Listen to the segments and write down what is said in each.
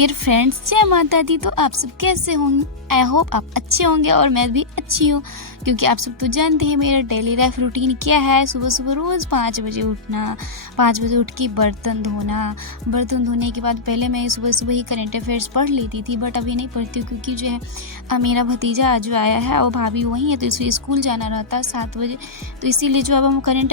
Dear friends, जय माता दी। तो आप सब कैसे होंगे? आई होप आप अच्छे होंगे और मैं भी अच्छी हूँ, क्योंकि आप सब तो जानते हैं मेरा डेली लाइफ रूटीन क्या है। सुबह सुबह रोज़ 5 बजे उठना, 5 बजे उठ के बर्तन धोना। बर्तन धोने के बाद पहले मैं सुबह सुबह ही करंट अफेयर्स पढ़ लेती थी, बट अभी नहीं पढ़ती हूँ, क्योंकि जो है मेरा भतीजा जो आया है और भाभी वहीं है, तो इसलिए स्कूल जाना रहता है 7 बजे। तो इसीलिए जो अब हम करंट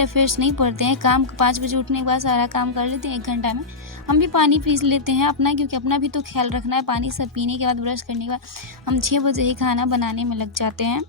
अफेयर्स नहीं पढ़ते हैं। काम 5 बजे उठने के बाद सारा काम कर लेते हैं 1 घंटा में। हम भी पानी पी लेते हैं अपना, क्योंकि अपना भी तो ख्याल रखना है। पानी सब पीने के बाद, ब्रश करने के बाद हम 6 बजे ही खाना बनाने में लग जाते हैं।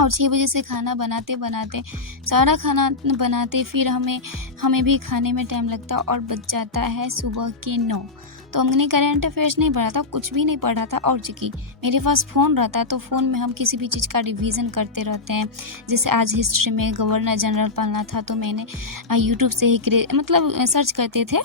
और 6 बजे से खाना बनाते बनाते, सारा खाना बनाते, फिर हमें भी खाने में टाइम लगता और बच जाता है सुबह के 9। तो हमने करंट अफेयर्स नहीं पढ़ा था, कुछ भी नहीं पढ़ा था। और चूँकि मेरे पास फ़ोन रहता है, तो फ़ोन में हम किसी भी चीज़ का रिवीजन करते रहते हैं। जैसे आज हिस्ट्री में गवर्नर जनरल पढ़ना था, तो मैंने यूट्यूब से ही सर्च करते थे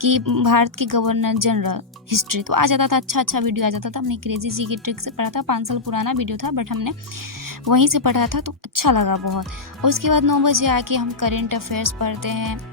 कि भारत के गवर्नर जनरल हिस्ट्री, तो आ जाता था, अच्छा वीडियो आ जाता था। हमने क्रेजी जी की ट्रिक से पढ़ा था, 5 साल पुराना वीडियो था, बट हमने वहीं से पढ़ा था, तो अच्छा लगा बहुत। और उसके बाद 9 बजे आके हम करंट अफेयर्स पढ़ते हैं।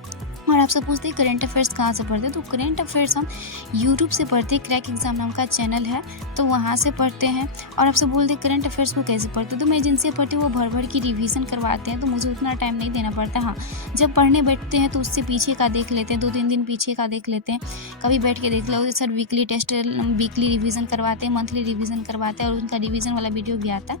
और आपसे पूछते हैं करंट अफेयर्स कहाँ से पढ़ते हैं? तो करंट अफेयर्स हम यूट्यूब से पढ़ते हैं। क्रैक एग्जाम नाम का चैनल है, तो वहाँ से पढ़ते हैं। और आपसे बोलते हैं करंट अफेयर्स को कैसे पढ़ते हैं? तो मैं जिनसे पढ़ती हूँ वो भर की रिवीजन करवाते हैं, तो मुझे उतना टाइम नहीं देना पड़ता। हाँ, जब पढ़ने बैठते हैं तो उससे पीछे का देख लेते हैं, 2-3 दिन पीछे का देख लेते हैं। कभी बैठ के देख लो sir, weekly test, weekly revision करवाते हैं, मंथली रिवीजन करवाते हैं, और उनका रिवीजन वाला वीडियो भी आता है,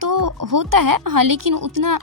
तो होता है। हाँ, लेकिन उतना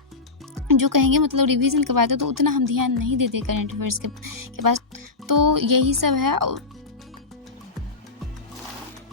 जो कहेंगे मतलब रिवीजन करवाते हैं, तो उतना हम ध्यान नहीं देते करंट अफेयर्स के पास। तो यही सब है।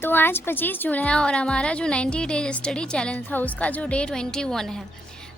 तो आज 25 जून है और हमारा जो 90 डेज स्टडी चैलेंज था उसका जो डे 21 है।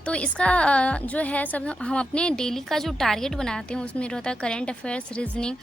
तो इसका जो है सब हम अपने डेली का जो टारगेट बनाते हैं उसमें रहता है current affairs, reasoning,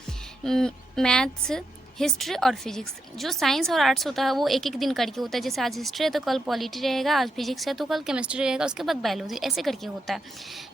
maths, history और फिजिक्स। जो साइंस और आर्ट्स होता है वो एक एक दिन करके होता है। जैसे आज हिस्ट्री है तो कल पॉलिटी रहेगा, आज फिजिक्स है तो कल केमिस्ट्री रहेगा, उसके बाद बायोलॉजी, ऐसे करके होता है।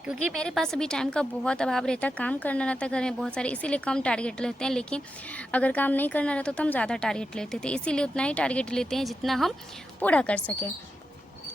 क्योंकि मेरे पास अभी टाइम का बहुत अभाव रहता है, काम करना रहता है घर में बहुत सारे, इसीलिए कम टारगेट लेते हैं। लेकिन अगर काम नहीं करना रहता तो हम ज़्यादा टारगेट लेते थे, इसीलिए उतना ही टारगेट लेते हैं जितना हम पूरा कर सकें।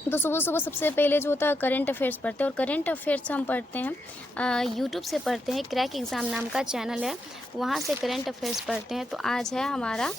तो सुबह सुबह सबसे पहले जो होता है करंट अफेयर्स पढ़ते हैं, और करंट अफेयर्स हम पढ़ते हैं यूट्यूब से पढ़ते हैं। क्रैक एग्ज़ाम नाम का चैनल है, वहाँ से करंट अफेयर्स पढ़ते हैं। तो आज है हमारा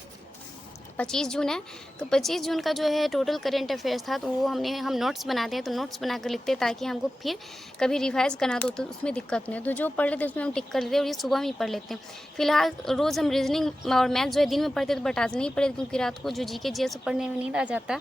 25 जून है, तो 25 जून का जो है टोटल करंट अफेयर्स था, तो वो हम नोट्स बनाते हैं, तो नोट्स बनाकर लिखते हैं ताकि हमको फिर कभी रिवाइज़ करना तो उसमें दिक्कत नहीं हो। तो जो पढ़ लेते हैं उसमें हम टिक कर लेते हैं, और ये सुबह में ही पढ़ लेते हैं। फिलहाल रोज़ हम रीजनिंग और मैथ जो है दिन में पढ़ते थे, बट आज नहीं पढ़े क्योंकि रात को जो जीके जीएस पढ़ने में नींद आ जाता।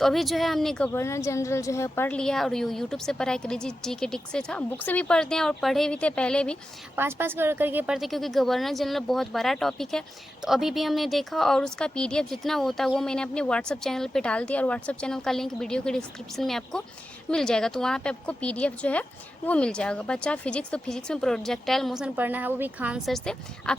तो अभी जो है हमने गवर्नर जनरल जो है पढ़ लिया है, और यूट्यूब से पढ़ा है, क्रेजी जी के टिक से था। बुक से भी पढ़ते हैं और पढ़े भी थे पहले भी, 5-5 करके पढ़ते, क्योंकि गवर्नर जनरल बहुत बड़ा टॉपिक है। तो अभी भी हमने देखा, और उसका PDF जितना होता है वो मैंने अपने व्हाट्सअप चैनल पे डाल दिया, और व्हाट्सअप चैनल का लिंक वीडियो के डिस्क्रिप्शन में आपको मिल जाएगा। तो वहाँ पे आपको PDF जो है वो मिल जाएगा। बच्चा फिजिक्स, तो फिजिक्स में प्रोजेक्टाइल मोशन पढ़ना है, वो भी खान सर से आप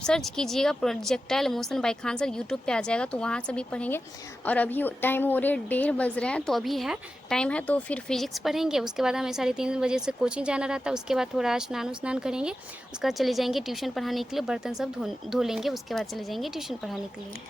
सर्च कीजिएगा, projectile motion by Khan sir, YouTube पे आ जाएगा, तो वहाँ से भी पढ़ेंगे। और अभी टाइम हो रहे 1:30 बज रहे हैं, तो अभी है टाइम है, तो फिर फिजिक्स पढ़ेंगे। उसके बाद हमें 3:30 बजे से कोचिंग जाना रहता है। उसके बाद थोड़ा स्नान करेंगे, उसके बाद चले जाएंगे ट्यूशन पढ़ाने के लिए, बर्तन सब धो लेंगे, उसके बाद चले जाएंगे ट्यूशन पढ़ाने के लिए।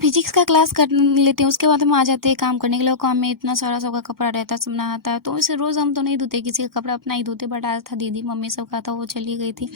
फिजिक्स का क्लास कर लेते हैं, उसके बाद हम आ जाते हैं काम करने के लिए। काम में इतना सारा सबका कपड़ा रहता है, सब नहाता है, तो इसे रोज़ हम तो नहीं धोते, किसी का कपड़ा अपना ही धोते। बट आज था दीदी मम्मी सब का था, वो चली गई थी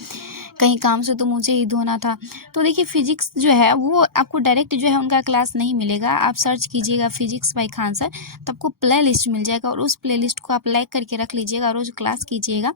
कहीं काम से, तो मुझे ही धोना था। तो देखिए फिजिक्स जो है वो आपको डायरेक्ट जो है उनका क्लास नहीं मिलेगा। आप सर्च कीजिएगा फिजिक्स बाय खान सर, तो आपको प्ले लिस्ट मिल जाएगा, और उस प्ले लिस्ट को आप लाइक करके रख लीजिएगा, रोज़ क्लास कीजिएगा।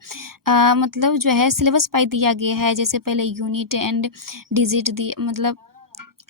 मतलब जो है सिलेबस पाई दिया गया है, जैसे पहले यूनिट एंड डिजिट दिए, मतलब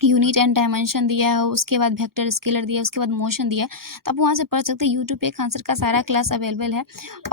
यूनिट एंड डायमेंशन दिया है, उसके बाद वेक्टर स्केलर दिया है, उसके बाद मोशन दिया है। तो आप वहाँ से पढ़ सकते हैं। यूट्यूब पे खान सर का सारा क्लास अवेलेबल है।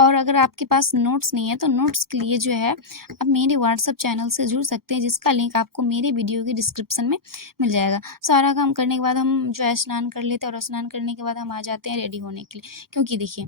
और अगर आपके पास नोट्स नहीं है, तो नोट्स के लिए जो है आप मेरे व्हाट्सअप चैनल से जुड़ सकते हैं, जिसका लिंक आपको मेरे वीडियो के डिस्क्रिप्शन में मिल जाएगा। सारा काम करने के बाद हम जो है स्नान कर लेते हैं, और स्नान करने के बाद हम आ जाते हैं रेडी होने के लिए। क्योंकि देखिए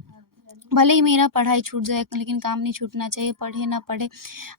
भले ही मेरा पढ़ाई छूट जाए, लेकिन काम नहीं छूटना चाहिए। पढ़े ना पढ़े,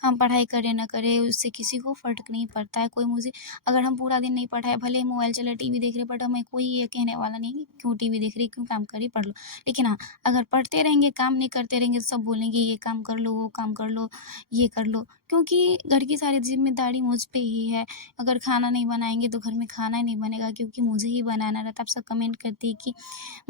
हम पढ़ाई करें ना करें, उससे किसी को फ़र्क नहीं पड़ता है। कोई मुझे, अगर हम पूरा दिन नहीं पढ़ाए, भले ही मोबाइल चला, टीवी देख रहे, बट हमें कोई ये कहने वाला नहीं कि क्यों टीवी देख रही, क्यों काम कर रही, पढ़ लो। लेकिन हाँ, अगर पढ़ते रहेंगे, काम नहीं करते रहेंगे, तो सब बोलेंगे ये काम कर लो, वो काम कर लो, ये कर लो। क्योंकि घर की सारी ज़िम्मेदारी मुझ पे ही है। अगर खाना नहीं बनाएँगे तो घर में खाना ही नहीं बनेगा, क्योंकि मुझे ही बनाना रहता है। आप सब कमेंट करती है कि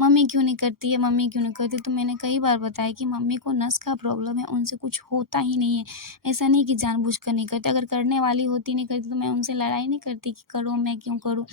मम्मी क्यों नहीं करती है, मम्मी क्यों नहीं करती? तो मैंने कई बार बताया कि मम्मी को नस का प्रॉब्लम है, उनसे कुछ होता ही नहीं है। ऐसा नहीं कि जानबूझकर नहीं करते, अगर करने वाली होती नहीं करती तो मैं उनसे लड़ाई नहीं करती कि करो, मैं क्यों करूँ?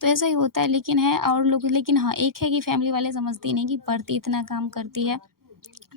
तो ऐसा ही होता है, लेकिन है और लोग, लेकिन हाँ, एक है कि फैमिली वाले समझती नहीं कि पढ़ती इतना काम करती है,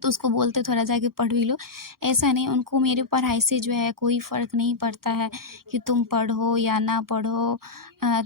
तो उसको बोलते थोड़ा जाके पढ़ भी लो। ऐसा नहीं, उनको मेरी पढ़ाई से जो है कोई फ़र्क नहीं पड़ता है कि तुम पढ़ो या ना पढ़ो, अ,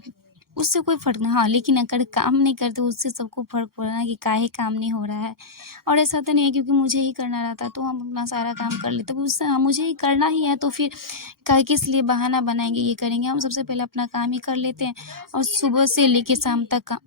उससे कोई फ़र्क नहीं। हाँ, लेकिन अगर काम नहीं करते उससे सबको फ़र्क पड़ रहा है कि काहे काम नहीं हो रहा है। और ऐसा तो नहीं है क्योंकि मुझे ही करना रहता है तो हम अपना सारा काम कर लेते हैं। उससे हाँ, मुझे ही करना ही है तो फिर काहे किस लिए बहाना बनाएँगे, ये करेंगे। हम सबसे पहले अपना काम ही कर लेते हैं और सुबह से लेके शाम तक का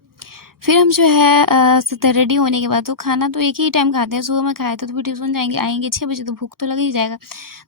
फिर हम जो है रेडी होने के बाद तो खाना तो एक ही टाइम खाते हैं, सुबह में खाए थे तो फिर ट्यूशन जाएँगे, आएँगे 6 बजे तो भूख तो लग ही जाएगा।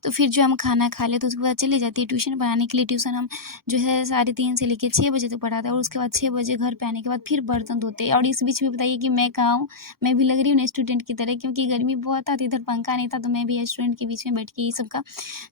तो फिर जो हम खाना खा लें तो उसके बाद चली जाती है ट्यूशन पढ़ाने के लिए। ट्यूशन हम जो है 3:30 से लेके 6 बजे तक पढ़ाते हैं और उसके बाद 6 बजे घर पे आने के बाद फिर बर्तन धोते हैं। और इस बीच में बताइए कि मैं कहाँ हूँ, मैं भी लग रही हूँ ना स्टूडेंट की तरह, क्योंकि गर्मी बहुत था, इधर पंखा नहीं था तो मैं भी स्टूडेंट के बीच में बैठ के ये सब का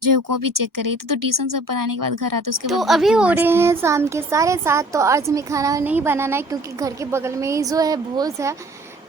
जो है कॉपी चेक कर रही थी। तो ट्यूशन सब पढ़ाने के बाद घर आते उसके तो बाद अभी बर्तन हो रहे माँजते हैं। हैं शाम के 7:30। तो आज हमें खाना नहीं बनाना है क्योंकि घर के बगल में ही जो है भोज है।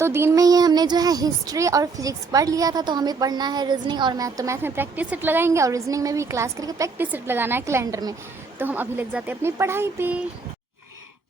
तो दिन में ही हमने जो है हिस्ट्री और फिजिक्स पढ़ लिया था, तो हमें पढ़ना है रीजनिंग और मैथ। तो मैथ में प्रैक्टिस सेट लगाएंगे और रीजनिंग में भी क्लास करके प्रैक्टिस सेट लगाना है कैलेंडर में। तो हम अभी लग जाते हैं अपनी पढ़ाई पे।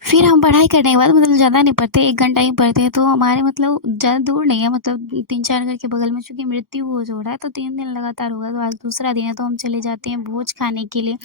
फिर हम पढ़ाई करने के बाद मतलब ज़्यादा नहीं पढ़ते, 1 घंटा ही पढ़ते हैं। तो हमारे मतलब ज़्यादा दूर नहीं है, मतलब 3-4 घर के बगल में, चूँकि मृत्यु भोज हो रहा है तो 3 दिन लगातार होगा, तो आज दूसरा दिन है तो हम चले जाते हैं भोज खाने के लिए।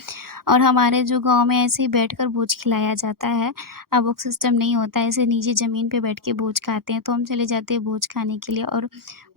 और हमारे जो गाँव में ऐसे ही बैठकर भोज खिलाया जाता है, बुक सिस्टम नहीं होता है, ऐसे नीचे ज़मीन पे बैठ के भोज खाते हैं। तो हम चले जाते हैं भोज खाने के लिए और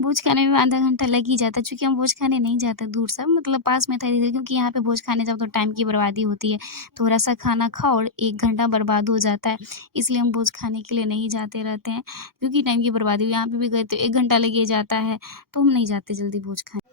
भोज खाने में आधा घंटा लग ही जाता है, चूँकि हम भोज खाने नहीं जाते दूर से, मतलब पास में था इधर, क्योंकि यहाँ पे भोज खाने जाओ तो टाइम की बर्बादी होती है। थोड़ा-सा खाना खाओ और 1 घंटा बर्बाद हो जाता है। इसलिए हम भोज खाने के लिए नहीं जाते रहते हैं, क्योंकि टाइम की बर्बादी हुई। यहाँ पे भी गए तो 1 घंटा लग ही जाता है, तो हम नहीं जाते जल्दी भोज खाने।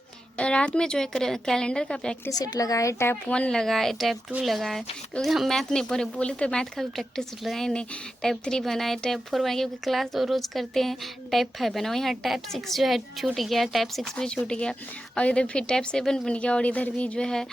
रात में जो है कैलेंडर का प्रैक्टिस सेट लगाए, टाइप 1 लगाए, टाइप 2 लगाए, क्योंकि हम मैथ नहीं पढ़े, बोले तो मैथ का भी प्रैक्टिस सेट लगाए नहीं। टाइप 3 बनाए, टाइप 4 बनाए, क्योंकि क्लास तो रोज़ करते हैं। टाइप 5 बनाओ, यहाँ टाइप 6 जो है छूट गया, टाइप 6 भी छूट गया और इधर फिर टाइप 7 बन गया और इधर भी जो है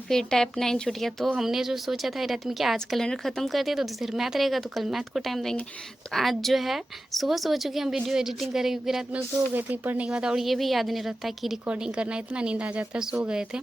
फिर टाइप 9 छूट गया। तो हमने जो सोचा था रात में कि आज कैलेंडर ख़त्म कर दिया तो दूसरे मैथ रहेगा, तो कल मैथ को टाइम देंगे। तो आज जो है सुबह चूँकि हम वीडियो एडिटिंग करें, क्योंकि रात में सो गए थे पढ़ने के बाद और ये भी याद नहीं रहता कि रिकॉर्डिंग करना, इतना नींद आ जाता है, सो गए थे।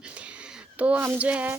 तो हम जो है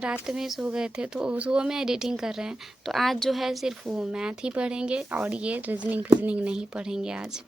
रात में सो गए थे तो सुबह में एडिटिंग कर रहे हैं। तो आज जो है सिर्फ वो मैथ ही पढ़ेंगे और ये रीजनिंग नहीं पढ़ेंगे आज।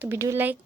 तो वीडियो लाइक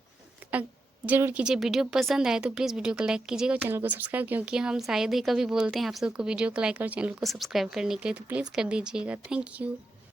ज़रूर कीजिए। वीडियो पसंद आए तो प्लीज़ वीडियो को लाइक कीजिएगा और चैनल को सब्सक्राइब, क्योंकि हम शायद ही कभी बोलते हैं आप सबको वीडियो को लाइक और चैनल को सब्सक्राइब करने के लिए, तो प्लीज़ कर दीजिएगा। Thank you.